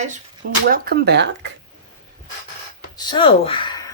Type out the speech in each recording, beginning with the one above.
Guys, welcome back. So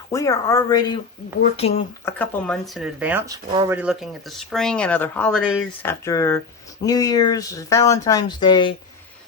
we are already working a couple months in advance. We're already looking at the spring and other holidays after New Year's, Valentine's Day.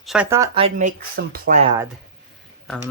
So I thought I'd make some plaid,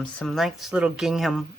some nice little gingham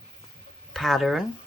pattern.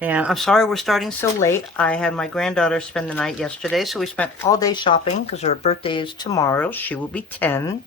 And I'm sorry we're starting so late. I had my granddaughter spend the night yesterday, so we spent all day shopping because her birthday is tomorrow. She will be 10.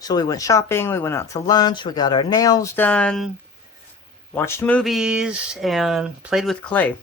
So we went shopping, we went out to lunch, we got our nails done, watched movies, and played with clay.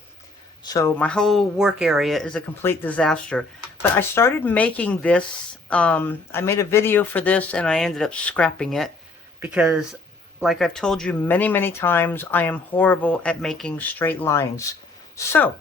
So my whole work area is a complete disaster. But I started making this, I made a video for this and I ended up scrapping it because, like I've told you many, many times, I am horrible at making straight lines. So,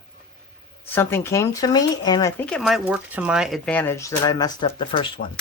something came to me and I think it might work to my advantage that I messed up the first one.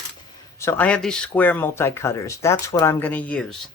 So I have these square multi-cutters. That's what I'm going to use.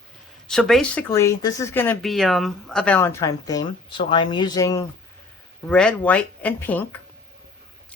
So basically, this is going to be a Valentine theme. So I'm using red, white, and pink.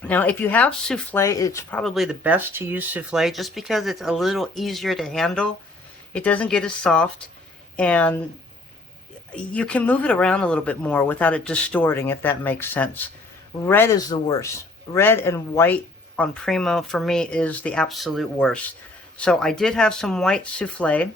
Now, if you have souffle, it's probably the best to use souffle just because it's a little easier to handle. It doesn't get as soft, and you can move it around a little bit more without it distorting, if that makes sense. Red is the worst. Red and white on Primo for me is the absolute worst. So I did have some white souffle.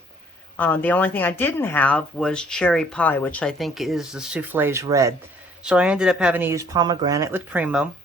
The only thing I didn't have was cherry pie, which I think is the souffle's red. So I ended up having to use pomegranate with Primo.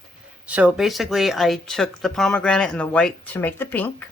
So basically I took the pomegranate and the white to make the pink,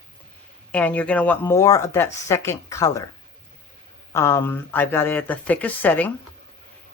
and you're going to want more of that second color. I've got it at the thickest setting,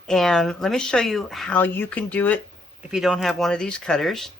and let me show you how you can do it if you don't have one of these cutters.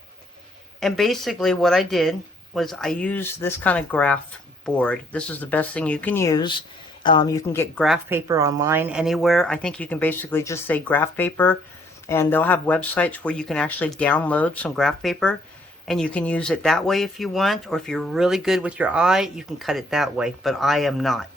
And basically what I did was I used this kind of graph board. This is the best thing you can use. You can get graph paper online anywhere. I think you can basically just say graph paper, and they'll have websites where you can actually download some graph paper, and you can use it that way if you want, or if you're really good with your eye, you can cut it that way, but I am not.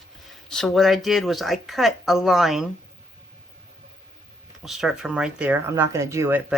So what I did was I cut a line. We'll start from right there. I'm not going to do it,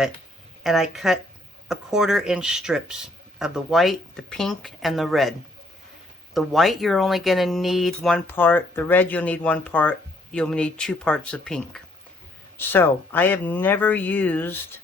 and I cut a 1/4 inch strips of the white, the pink, and the red. The white you're only going to need 1 part. The red you'll need 1 part. You'll need 2 parts of pink. So I have never used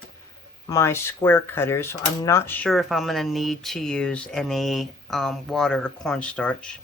my square cutters, so I'm not sure if I'm going to need to use any water or cornstarch.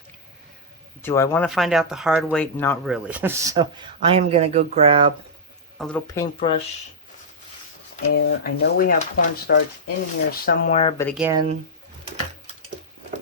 Do I want to find out the hard way? Not really. So I am going to go grab a little paintbrush. And I know we have cornstarch in here somewhere, but again,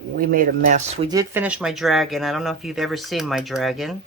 we made a mess. We did finish my dragon. I don't know if you've ever seen my dragon,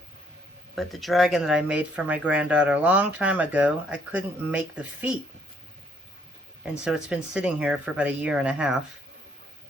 but the dragon that I made for my granddaughter a long time ago, I couldn't make the feet. And so it's been sitting here for about 1.5 years.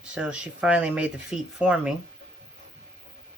So she finally made the feet for me.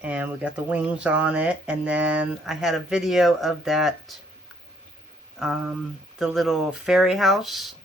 And we got the wings on it. And then I had a video of that the little fairy house,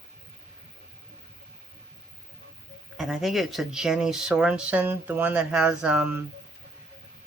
and I think it's a Jenny Sorensen, the one that has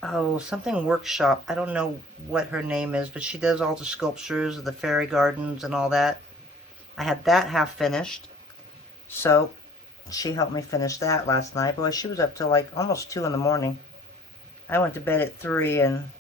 oh, something workshop. I don't know what her name is, but she does all the sculptures of the fairy gardens and all that. I had that half finished, so she helped me finish that last night. Boy, she was up till like almost 2 in the morning. I went to bed at 3 and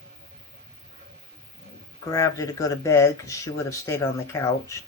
grabbed her to go to bed because she would have stayed on the couch.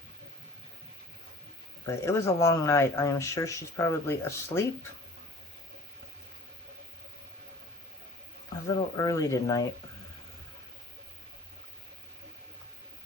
But it was a long night. I am sure she's probably asleep a little early tonight.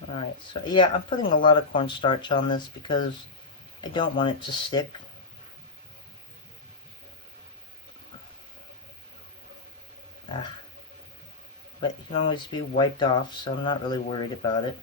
Alright, so yeah, I'm putting a lot of cornstarch on this because I don't want it to stick. But it can always be wiped off, so I'm not really worried about it.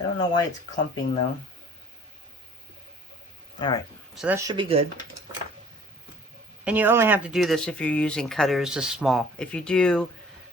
I don't know why it's clumping though. Alright, so that should be good. And you only have to do this if you're using cutters this small. If you do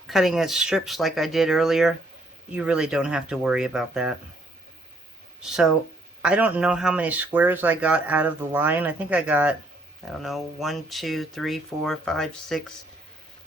cutting it strips like I did earlier, you really don't have to worry about that. So I don't know how many squares I got out of the line. I think I got, I don't know, 1, 2, 3, 4, 5, 6,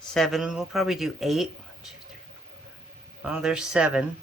7. We'll probably do 8. 1, 2, 3, 4. Well, there's 7.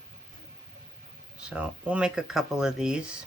So we'll make a couple of these.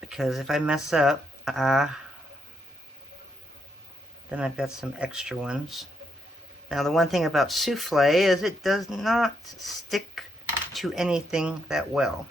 Because if I mess up, then I've got some extra ones. Now the one thing about Souffle is it does not stick to anything that well.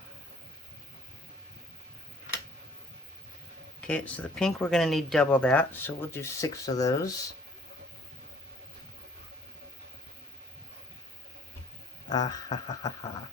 Okay, so the pink we're going to need double that, so we'll do 6 of those. Ah ha ha ha ha.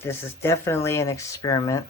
This is definitely an experiment.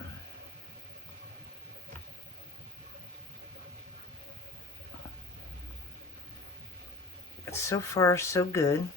But so far, so good.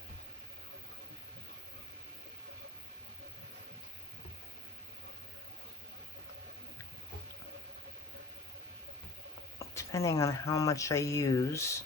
Depending on how much I use,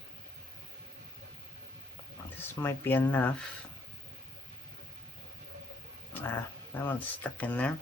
this might be enough. Ah, that one's stuck in there.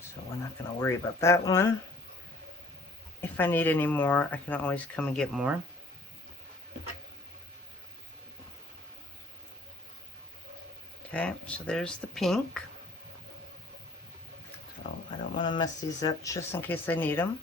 So we're not going to worry about that one. If I need any more, I can always come and get more. Okay, so there's the pink. So I don't want to mess these up just in case I need them.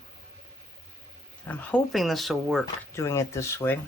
I'm hoping this will work doing it this way.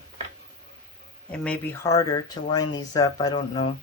It may be harder to line these up, I don't know.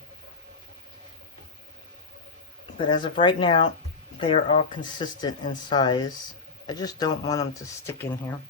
But as of right now, they are all consistent in size. I just don't want them to stick in here.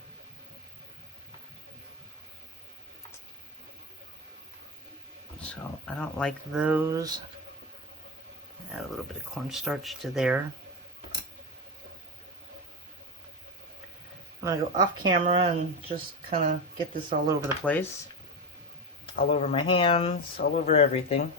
So I don't like those. Add a little bit of cornstarch to there. I'm going to go off camera and just kind of get this all over the place. All over my hands, all over everything.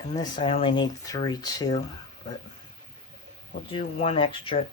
And this I only need 3 too, but we'll do 1 extra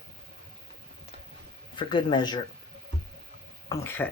for good measure. Okay.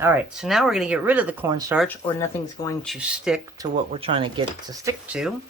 Alright, so now we're going to get rid of the cornstarch, or nothing's going to stick to what we're trying to get it to stick to.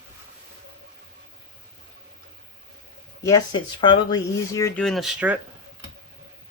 Yes, it's probably easier doing the strip,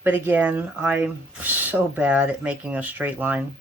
but again, I'm so bad at making a straight line.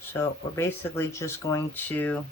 So we're basically just going to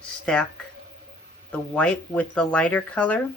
stack the white with the lighter color.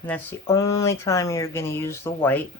And that's the only time you're going to use the white.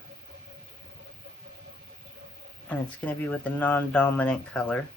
And it's going to be with the non-dominant color.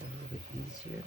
A little bit easier.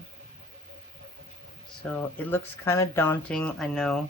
So it looks kind of daunting, I know.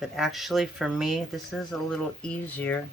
But actually for me, this is a little easier.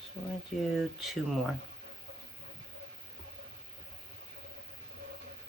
So I'm going to do 2 more.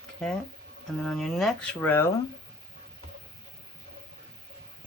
Okay, and then on your next row,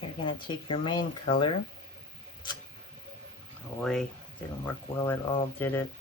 you're going to take your main color. Boy, it didn't work well at all, did it?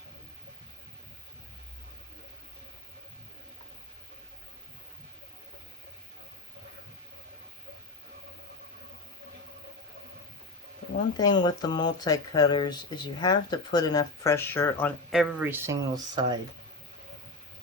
One thing with the multi-cutters is you have to put enough pressure on every single side.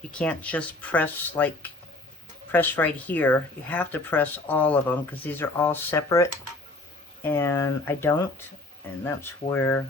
You can't just press right here. You have to press all of them because these are all separate and I don't, and that's where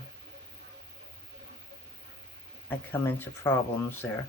I come into problems there.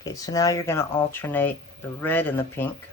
Okay, so now you're going to alternate the red and the pink.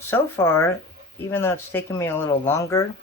So far, even though it's taken me a little longer,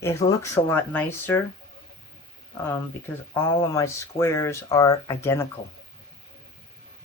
it looks a lot nicer because all of my squares are identical.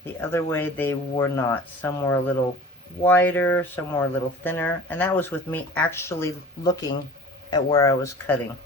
The other way they were not. Some were a little wider, some were a little thinner, and that was with me actually looking at where I was cutting.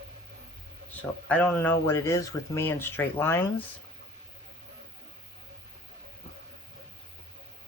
So I don't know what it is with me in straight lines,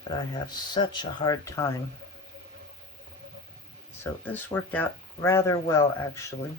but I have such a hard time. So this worked out rather well, actually.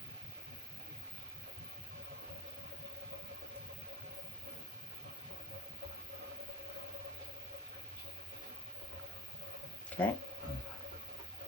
Okay.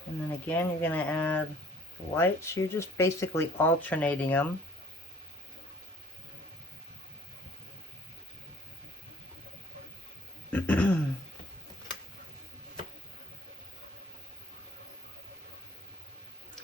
And then again, you're going to add the white. So you're just basically alternating them.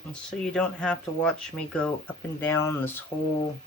And so you don't have to watch me go up and down this whole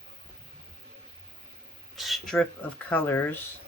strip of colors.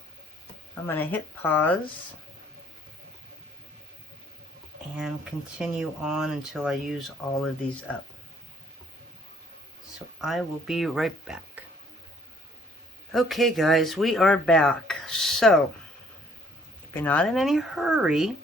I'm going to hit pause and continue on until I use all of these up. So I will be right back. Okay guys, we are back. So if you're not in any hurry,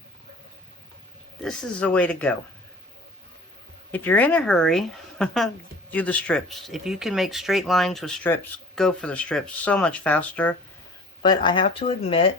this is the way to go. If you're in a hurry, do the strips. If you can make straight lines with strips, go for the strips. So much faster. But I have to admit,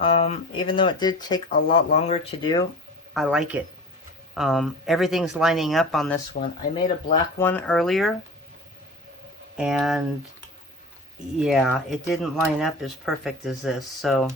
even though it did take a lot longer to do, I like it. Everything's lining up on this one. I made a black one earlier, and yeah, it didn't line up as perfect as this. So,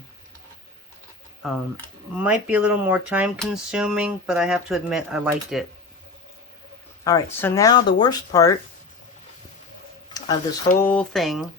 might be a little more time consuming, but I have to admit I liked it. Alright, so now the worst part of this whole thing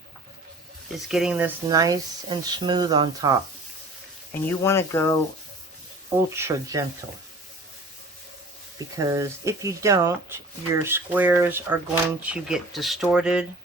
is getting this nice and smooth on top. And you want to go ultra gentle, because if you don't, your squares are going to get distorted,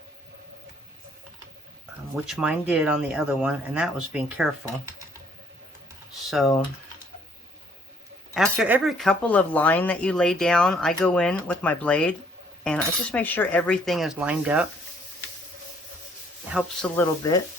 which mine did on the other one, and that was being careful. So after every couple of line that you lay down, I go in with my blade and I just make sure everything is lined up. It helps a little bit.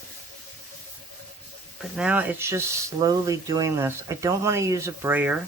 But now it's just slowly doing this. I don't want to use a brayer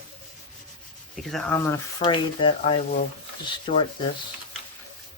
because I'm afraid that I will distort this.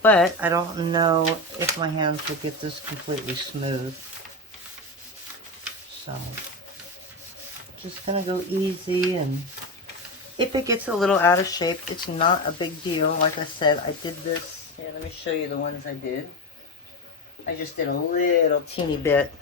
But I don't know if my hands will get this completely smooth. So, just going to go easy, and if it gets a little out of shape, it's not a big deal. Like I said, I did this. Here, let me show you the ones I did. I just did a little teeny bit.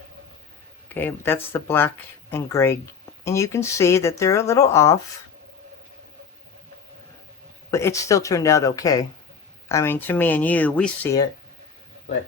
Okay, that's the black and gray. And you can see that they're a little off, but it still turned out okay. I mean, to me and you, we see it, but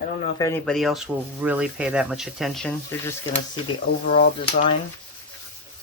I don't know if anybody else will really pay that much attention. They're just going to see the overall design.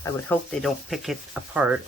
I would hope they don't pick it apart.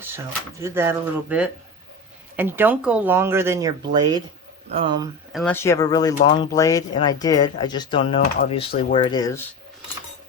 So, do that a little bit. And don't go longer than your blade, unless you have a really long blade, and I did. I just don't know, obviously, where it is.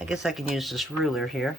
I guess I can use this ruler here.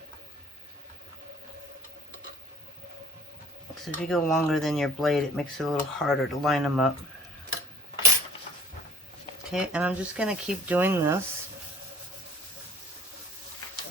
So if you go longer than your blade, it makes it a little harder to line them up. Okay, and I'm just going to keep doing this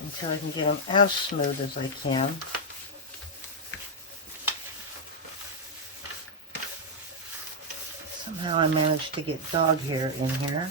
until I can get them as smooth as I can. Somehow I managed to get dog hair in here.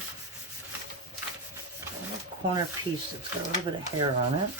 A little corner piece that's got a little bit of hair on it.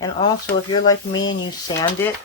And also, if you're like me and you sand it,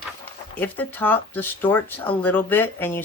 if the top distorts a little bit, and you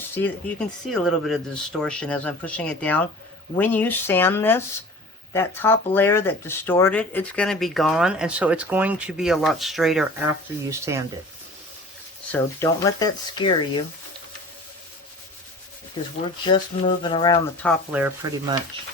can see a little bit of the distortion as I'm pushing it down, when you sand this, that top layer that distorted, it's going to be gone, and so it's going to be a lot straighter after you sand it. So don't let that scare you, because we're just moving around the top layer pretty much.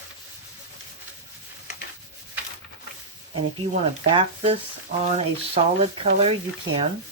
And if you want to back this on a solid color, you can.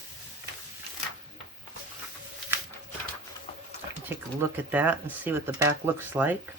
Take a look at that and see what the back looks like.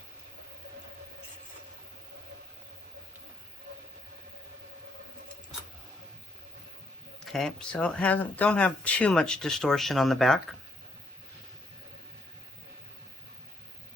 Okay, so it don't have too much distortion on the back.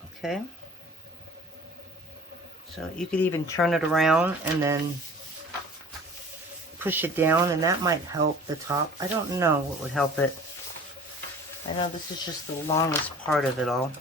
Okay. So you could even turn it around and then push it down, and that might help the top. I don't know what would help it. I know this is just the longest part of it all.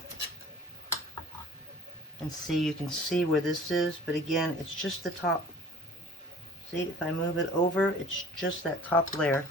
And see, you can see where this is, but again, it's just the top. See, if I move it over, it's just that top layer.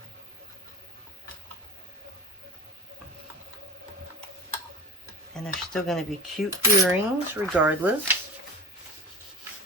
And they're still going to be cute earrings regardless.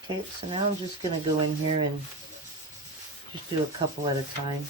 Okay, so now I'm just going to go in here and just do a couple at a time.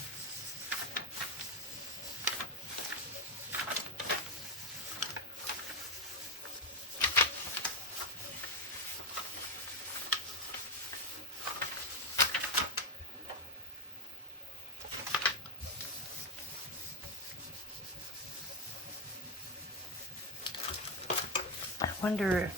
I wonder,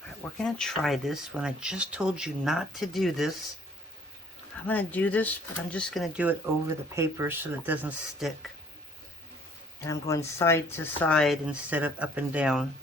all right, we're going to try this when I just told you not to do this. I'm going to do this, but I'm just going to do it over the paper so it doesn't stick. And I'm going side to side instead of up and down.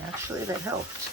Actually, that helped.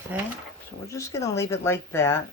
Okay, so we're just going to leave it like that.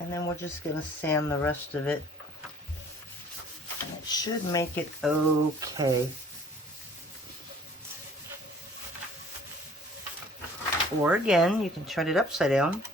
And then we're just going to sand the rest of it. And it should make it okay. Or again, you can turn it upside down.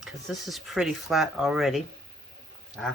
Because this is pretty flat already. I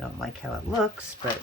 don't like how it looks, but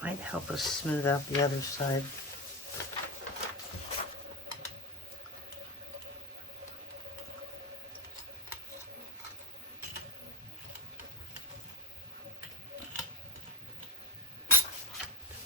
might help us smooth out the other side.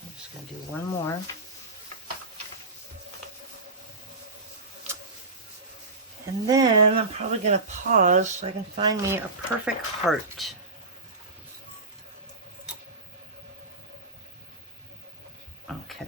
I'm just going to do one more. And then I'm probably going to pause so I can find me a perfect heart. Okay,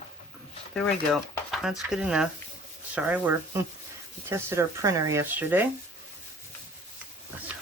there we go. That's good enough. Sorry, we tested our printer yesterday. So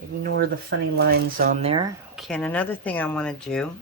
ignore the funny lines on there. Okay, and another thing I want to do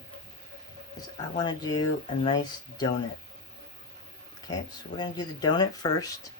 is I want to do a nice donut. Okay, so we're going to do the donut first.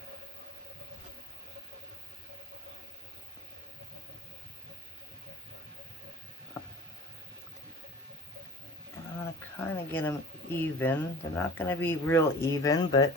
And I'm going to kind of get them even. They're not going to be real even, but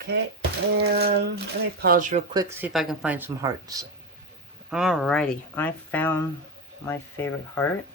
okay, and let me pause real quick, see if I can find some hearts. Alrighty, I found my favorite heart.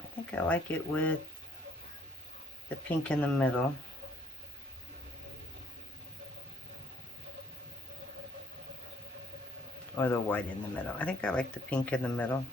I think I like it with the pink in the middle. Or the white in the middle. I think I like the pink in the middle.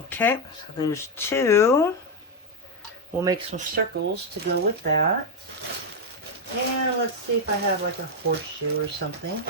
Okay, so there's two. We'll make some circles to go with that. And let's see if I have like a horseshoe or something.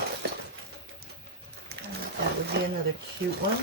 That would be another cute one.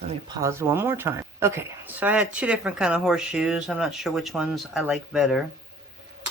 Let me pause one more time. Okay, so I had two different kind of horseshoes. I'm not sure which ones I like better.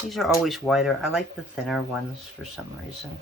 These are always wider. I like the thinner ones for some reason.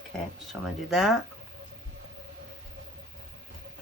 Okay, so I'm going to do that.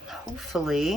Hopefully,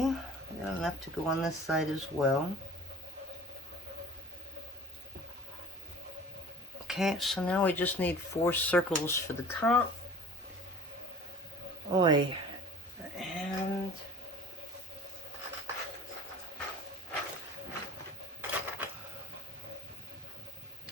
I got enough to go on this side as well. Okay, so now we just need 4 circles for the top. Oi, and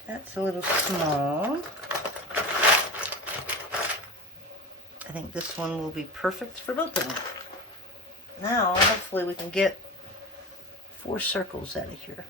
that's a little small. I think this one will be perfect for both of them. Now, hopefully we can get 4 circles out of here.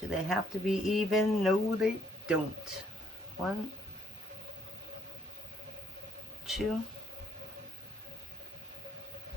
Do they have to be even? No, they don't. 1, 2,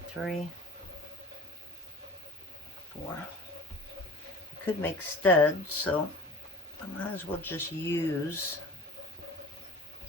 3, 4. I could make studs, so I might as well just use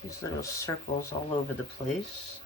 these little circles all over the place.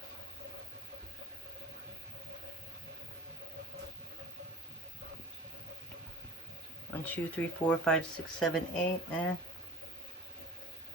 1, 2, 3, 4, 5, 6, 7, 8.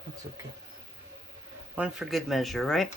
That's okay. One for good measure, right?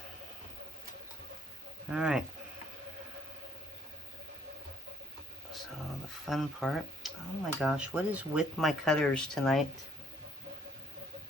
All right. So the fun part. Oh my gosh, what is with my cutters tonight?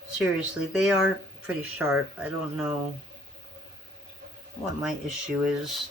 Seriously, they are pretty sharp. I don't know what my issue is.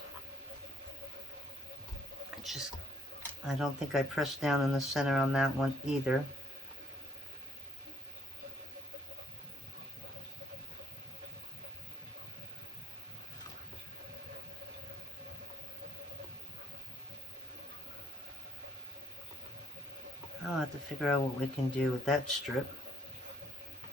I don't think I pressed down in the center on that one either. I'll have to figure out what we can do with that strip.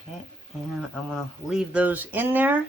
Okay, and I'm going to leave those in there.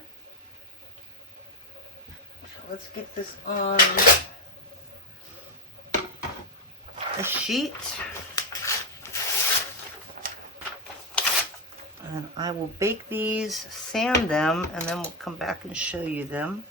So let's get this on a sheet. And I will bake these, sand them, and then we'll come back and show you them.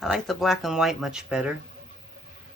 I like the black and white much better.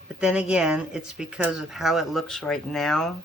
But then again, it's because of how it looks right now.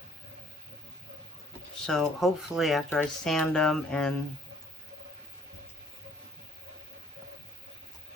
So hopefully after I sand them and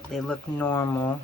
they look normal,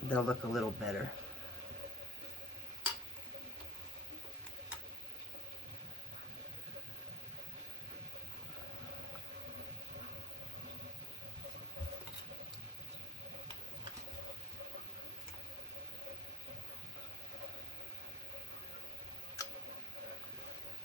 they'll look a little better.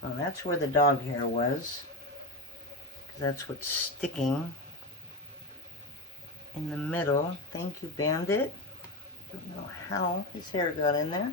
Well, that's where the dog hair was, because that's what's sticking in the middle. Thank you, Bandit. Don't know how his hair got in there,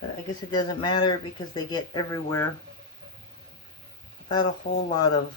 but I guess it doesn't matter because they get everywhere without a whole lot of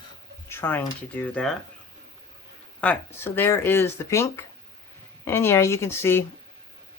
trying to do that. Alright, so there is the pink, and yeah, you can see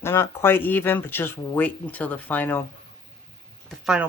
they're not quite even, but just wait until the final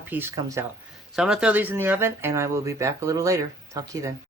piece comes out. So I'm going to throw these in the oven, and I will be back a little later. Talk to you then.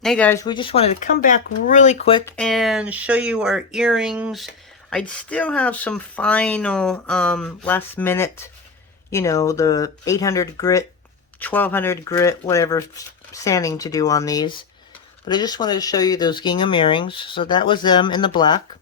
Hey guys, we just wanted to come back really quick and show you our earrings. I still have some final last minute, you know, the 800 grit, 1200 grit, whatever sanding to do on these. But I just wanted to show you those gingham earrings. So that was them in the black.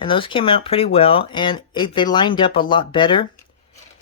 And those came out pretty well, and they lined up a lot better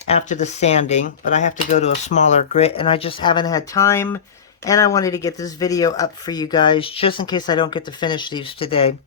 after the sanding, but I have to go to a smaller grit, and I just haven't had time, and I wanted to get this video up for you guys just in case I don't get to finish these today.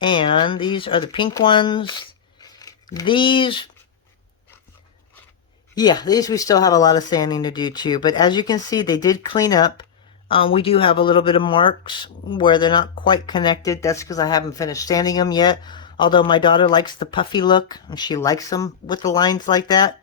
And these are the pink ones. These we still have a lot of sanding to do too, but as you can see, they did clean up. We do have a little bit of marks where they're not quite connected. That's because I haven't finished sanding them yet. Although my daughter likes the puffy look, and she likes them with the lines like that.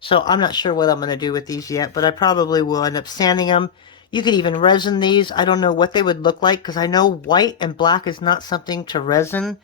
So I'm not sure what I'm going to do with these yet, but I probably will end up sanding them. You could even resin these. I don't know what they would look like, because I know white and black is not something to resin.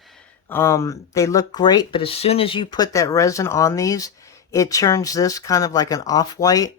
They look great, but as soon as you put that resin on these, it turns this kind of like an off-white.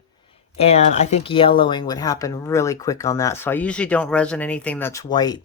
And I think yellowing would happen really quick on that. So I usually don't resin anything that's white.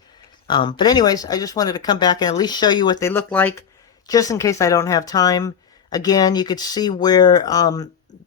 But anyways, I just wanted to come back and at least show you what they look like, just in case I don't have time. Again, you could see where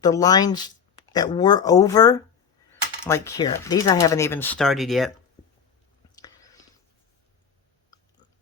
the lines that were over, like here. These I haven't even started yet.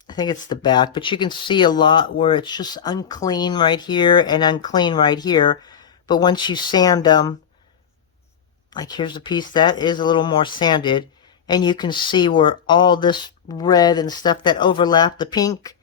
I think it's the back, but you can see a lot where it's just unclean right here and unclean right here. But once you sand them, like here's a piece that is a little more sanded, and you can see where all this red and stuff that overlap the pink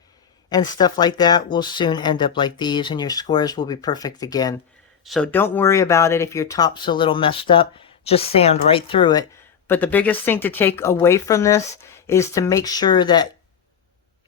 and stuff like that will soon end up like these, and your squares will be perfect again. So don't worry about it if your top's a little messed up. Just sand right through it. But the biggest thing to take away from this is to make sure that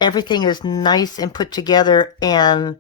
everything is nice and put together and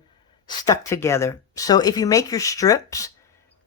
stuck together. So if you make your strips,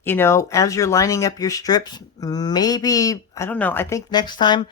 you know, as you're lining up your strips, maybe, I don't know, I think next time,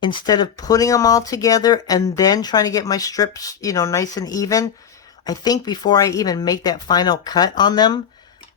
instead of putting them all together and then trying to get my strips, you know, nice and even, I think before I even make that final cut on them,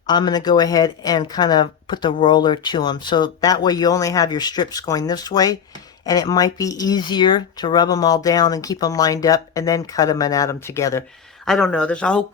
I'm going to go ahead and kind of put the roller to them. So that way you only have your strips going this way, and it might be easier to rub them all down and keep them lined up and then cut them and add them together. I don't know. There's a whole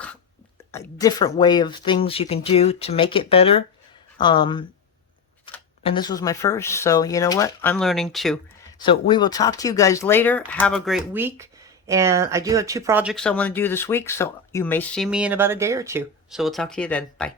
different way of things you can do to make it better. And this was my first, so you know what? I'm learning too. So we will talk to you guys later. Have a great week. And I do have 2 projects I want to do this week, so you may see me in about a day or 2. So we'll talk to you then. Bye.